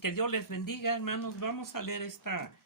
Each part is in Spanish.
Que Dios les bendiga, hermanos. Vamos a leer esta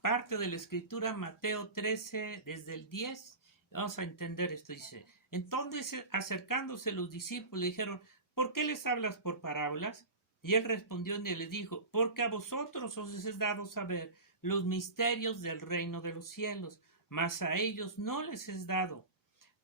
parte de la escritura, Mateo 13, desde el 10. Vamos a entender esto. Dice, entonces acercándose los discípulos le dijeron, ¿por qué les hablas por parábolas? Y él respondió y les dijo, porque a vosotros os es dado saber los misterios del reino de los cielos, mas a ellos no les es dado,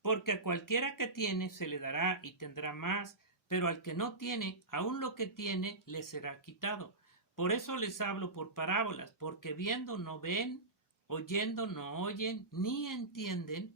porque a cualquiera que tiene se le dará y tendrá más, pero al que no tiene, aun lo que tiene le será quitado. Por eso les hablo por parábolas, porque viendo no ven, oyendo no oyen, ni entienden,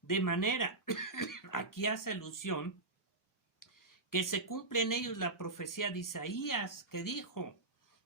de manera, aquí hace alusión, que se cumple en ellos la profecía de Isaías, que dijo,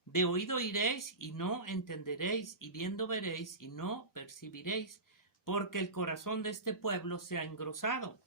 de oído oiréis y no entenderéis, y viendo veréis y no percibiréis, porque el corazón de este pueblo se ha engrosado,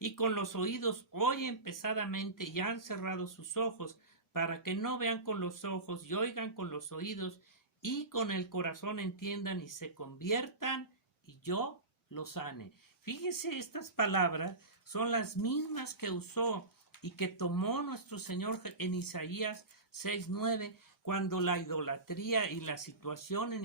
y con los oídos oyen pesadamente y han cerrado sus ojos, para que no vean con los ojos y oigan con los oídos, y con el corazón entiendan y se conviertan, y yo los sane. Fíjese, estas palabras son las mismas que usó y que tomó nuestro Señor en Isaías 6:9, cuando la idolatría y la situación en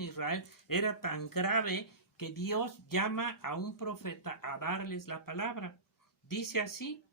Israel era tan grave que Dios llama a un profeta a darles la palabra. Dice así,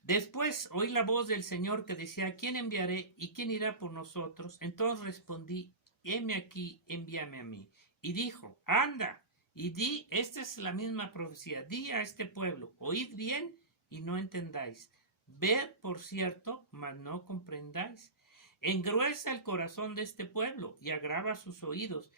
después oí la voz del Señor que decía, ¿a quién enviaré y quién irá por nosotros? Entonces respondí, heme aquí, envíame a mí. Y dijo, anda y di, esta es la misma profecía, di a este pueblo, oíd bien y no entendáis. Ved, por cierto, mas no comprendáis. Engruesa el corazón de este pueblo y agrava sus oídos.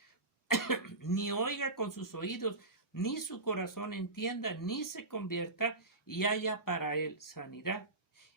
Ni oiga con sus oídos, ni su corazón entienda, ni se convierta y haya para él sanidad.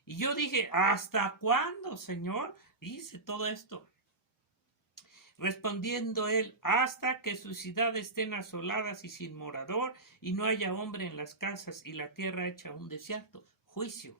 Y yo dije, ¿hasta cuándo, Señor? Dice todo esto. Respondiendo él, hasta que sus ciudades estén asoladas y sin morador, y no haya hombre en las casas, y la tierra hecha un desierto. Juicio.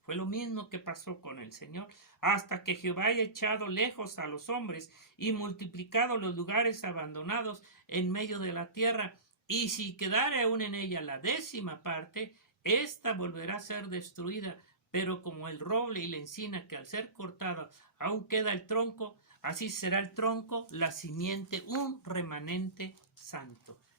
Fue lo mismo que pasó con el Señor, hasta que Jehová haya echado lejos a los hombres y multiplicado los lugares abandonados en medio de la tierra, y si quedare aún en ella la 10ª parte, ésta volverá a ser destruida, pero como el roble y la encina que al ser cortada aún queda el tronco, así será el tronco, la simiente, un remanente santo.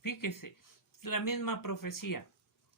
Fíjese, es la misma profecía.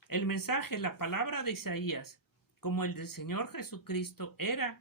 El mensaje, la palabra de Isaías, como el del Señor Jesucristo, era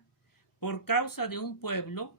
por causa de un pueblo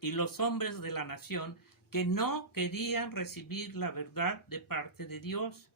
y los hombres de la nación que no querían recibir la verdad de parte de Dios.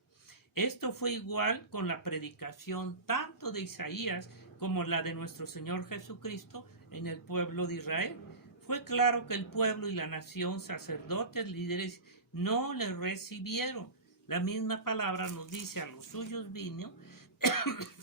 Esto fue igual con la predicación tanto de Isaías como la de nuestro Señor Jesucristo en el pueblo de Israel. Fue claro que el pueblo y la nación, sacerdotes, líderes, no le recibieron. La misma palabra nos dice, a los suyos vino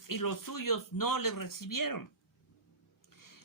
y los suyos no le recibieron.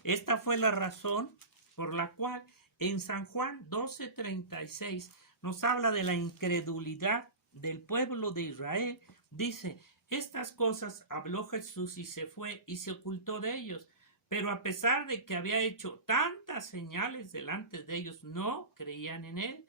Esta fue la razón por la cual en San Juan 12:36 nos habla de la incredulidad del pueblo de Israel. Dice, estas cosas habló Jesús y se fue y se ocultó de ellos. Pero a pesar de que había hecho tantas señales delante de ellos, no creían en él,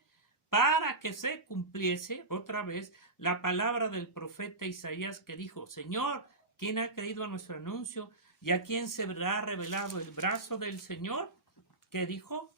para que se cumpliese otra vez la palabra del profeta Isaías que dijo, Señor, ¿quién ha creído a nuestro anuncio? ¿Y a quién se habrá revelado el brazo del Señor? ¿Qué dijo?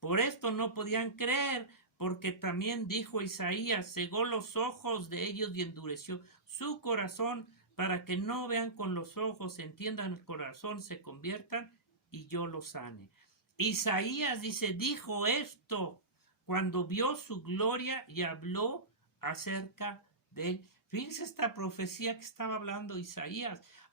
Por esto no podían creer, porque también dijo Isaías, cegó los ojos de ellos y endureció su corazón para que no vean con los ojos, entiendan el corazón, se conviertan y yo los sane. Isaías dice, dijo esto cuando vio su gloria y habló acerca de él. Fíjense esta profecía que estaba hablando Isaías,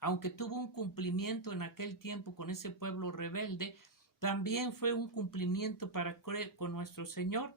aunque tuvo un cumplimiento en aquel tiempo con ese pueblo rebelde, también fue un cumplimiento para creer con nuestro Señor.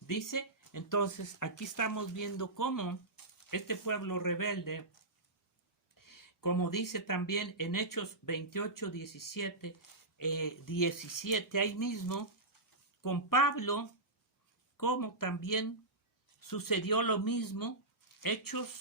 Dice, entonces, aquí estamos viendo cómo este pueblo rebelde, como dice también en Hechos 28, 17, 17, ahí mismo, con Pablo, como también sucedió lo mismo, Hechos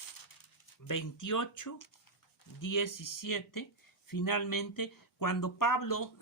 28, 17, finalmente, cuando Pablo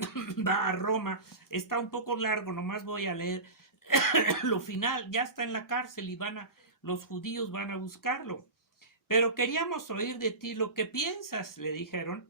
va a Roma, está un poco largo, nomás voy a leer lo final, ya está en la cárcel y los judíos van a buscarlo. Pero queríamos oír de ti lo que piensas, le dijeron,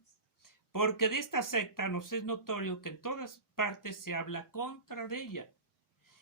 porque de esta secta nos es notorio que en todas partes se habla contra de ella.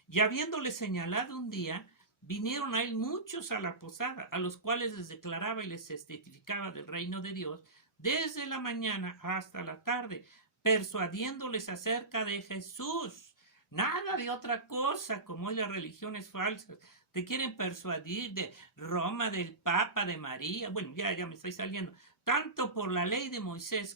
Y habiéndole señalado un día, vinieron a él muchos a la posada, a los cuales les declaraba y les testificaba del reino de Dios desde la mañana hasta la tarde, persuadiéndoles acerca de Jesús. Nada de otra cosa, como hoy las religiones falsas. Te quieren persuadir de Roma, del Papa, de María. Bueno, ya me estoy saliendo. Tanto por la ley de Moisés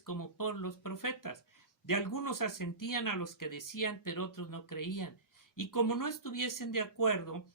como por los profetas. De algunos asentían a los que decían, pero otros no creían. Y como no estuviesen de acuerdo,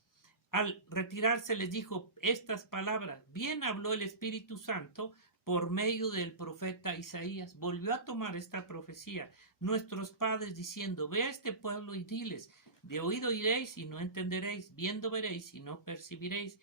al retirarse les dijo estas palabras: bien habló el Espíritu Santo por medio del profeta Isaías. Volvió a tomar esta profecía nuestros padres diciendo: ve a este pueblo y diles, de oído iréis y no entenderéis, viendo veréis y no percibiréis,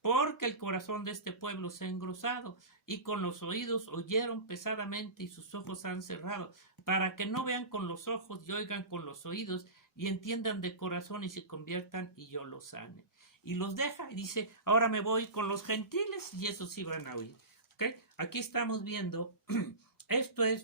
porque el corazón de este pueblo se ha engrosado, y con los oídos oyeron pesadamente y sus ojos han cerrado, para que no vean con los ojos y oigan con los oídos y entiendan de corazón y se conviertan y yo los sane. Y los deja y dice: ahora me voy con los gentiles y esos sí van a oír. ¿Okay? Aquí estamos viendo,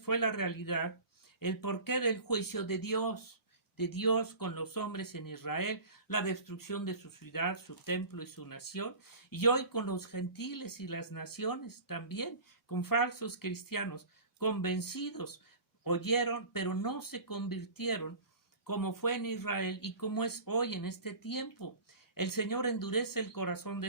fue la realidad, el porqué del juicio de Dios con los hombres en Israel, la destrucción de su ciudad, su templo y su nación, y hoy con los gentiles y las naciones también, con falsos cristianos, convencidos, oyeron, pero no se convirtieron, como fue en Israel y como es hoy en este tiempo. El Señor endurece el corazón de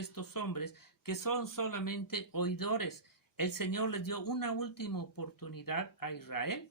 estos hombres que son solamente oidores. El Señor les dio una última oportunidad a Israel,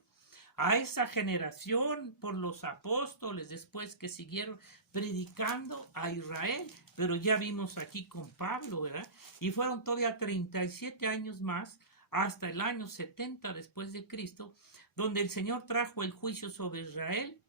a esa generación por los apóstoles después que siguieron predicando a Israel, pero ya vimos aquí con Pablo, ¿verdad? Y fueron todavía 37 años más hasta el año 70 después de Cristo, donde el Señor trajo el juicio sobre Israel.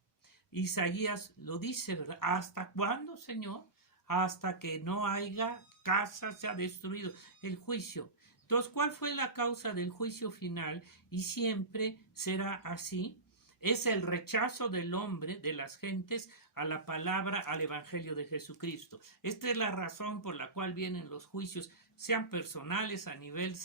Isaías lo dice, ¿verdad? ¿Hasta cuándo, Señor? Hasta que no haya casa, se ha destruido el juicio. Entonces, ¿cuál fue la causa del juicio final? Y siempre será así. Es el rechazo del hombre, de las gentes, a la palabra, al evangelio de Jesucristo. Esta es la razón por la cual vienen los juicios, sean personales a nivel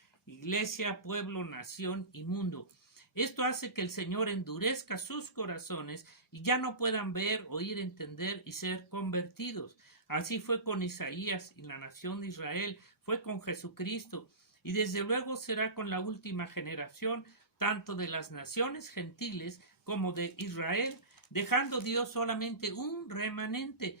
iglesia, pueblo, nación y mundo. Esto hace que el Señor endurezca sus corazones y ya no puedan ver, oír, entender y ser convertidos. Así fue con Isaías y la nación de Israel, fue con Jesucristo, y desde luego será con la última generación, tanto de las naciones gentiles como de Israel, dejando Dios solamente un remanente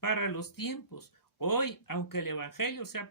para los tiempos. Hoy, aunque el Evangelio sea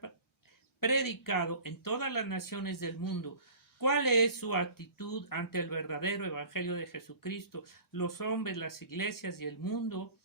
predicado en todas las naciones del mundo, ¿cuál es su actitud ante el verdadero Evangelio de Jesucristo? Los hombres, las iglesias y el mundo,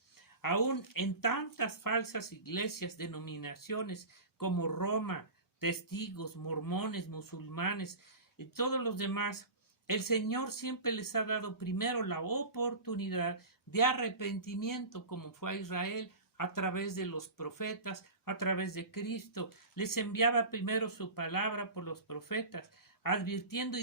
aún en tantas falsas iglesias, denominaciones como Roma, testigos, mormones, musulmanes y todos los demás, el Señor siempre les ha dado primero la oportunidad de arrepentimiento, como fue a Israel a través de los profetas, a través de Cristo. Les enviaba primero su palabra por los profetas, advirtiendo y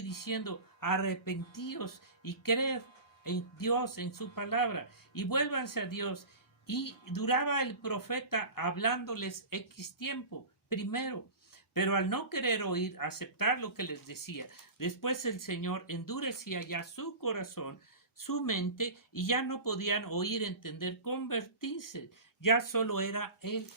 diciendo: arrepentíos y creed en Dios, en su palabra, y vuélvanse a Dios. Y duraba el profeta hablándoles X tiempo, primero, pero al no querer oír, aceptar lo que les decía, después el Señor endurecía ya su corazón, su mente, y ya no podían oír, entender, convertirse. Ya solo era el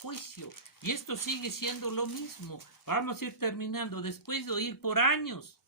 juicio. Y esto sigue siendo lo mismo. Vamos a ir terminando. Después de oír por años,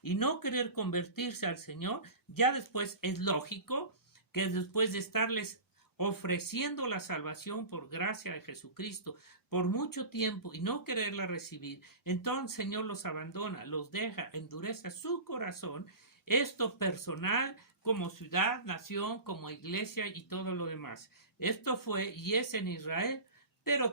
y no querer convertirse al Señor, ya después es lógico que después de estarles ofreciendo la salvación por gracia de Jesucristo por mucho tiempo y no quererla recibir, entonces el Señor los abandona, los deja, endurece su corazón, esto personal, como ciudad, nación, como iglesia y todo lo demás. Esto fue y es en Israel, pero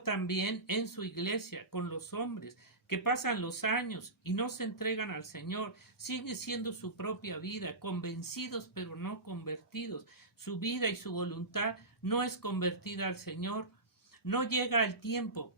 también en su iglesia, con los hombres que pasan los años y no se entregan al Señor, sigue siendo su propia vida, convencidos pero no convertidos. Su vida y su voluntad no es convertida al Señor. No llega el tiempo.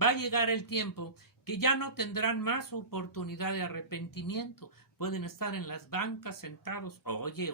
Va a llegar el tiempo que ya no tendrán más oportunidad de arrepentimiento. Pueden estar en las bancas sentados, oye,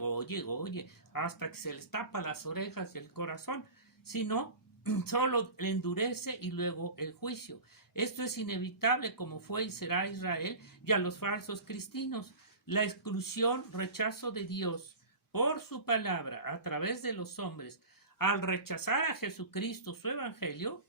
hasta que se les tapa las orejas y el corazón. Si no, solo endurece y luego el juicio. Esto es inevitable, como fue y será Israel y a los falsos cristianos. la exclusión, rechazo de Dios por su palabra a través de los hombres, al rechazar a Jesucristo, su evangelio,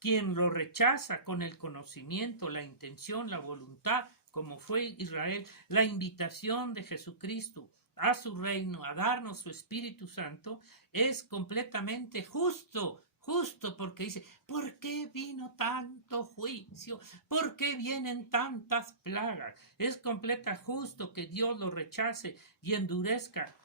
quien lo rechaza con el conocimiento, la intención, la voluntad, como fue Israel, la invitación de Jesucristo a su reino, a darnos su Espíritu Santo, es completamente justo. Justo porque dice, ¿por qué vino tanto juicio? ¿Por qué vienen tantas plagas? Es completa justo que Dios lo rechace y endurezca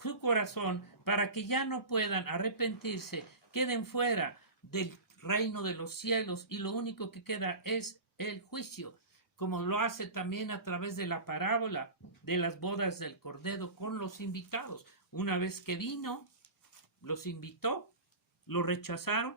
su corazón para que ya no puedan arrepentirse, queden fuera del reino de los cielos y lo único que queda es el juicio, como lo hace también a través de la parábola de las bodas del Cordero con los invitados. Una vez que vino, los invitó, lo rechazaron.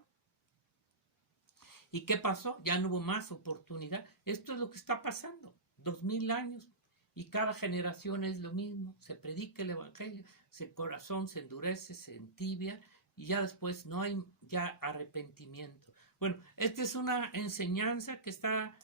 ¿Y qué pasó? Ya no hubo más oportunidad. Esto es lo que está pasando. 2000 años y cada generación es lo mismo. Se predica el evangelio, el corazón se endurece, se entibia y ya después no hay ya arrepentimiento. Bueno, esta es una enseñanza que está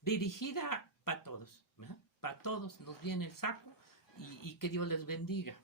dirigida para todos. ¿verdad? Para todos nos viene el saco y que Dios les bendiga.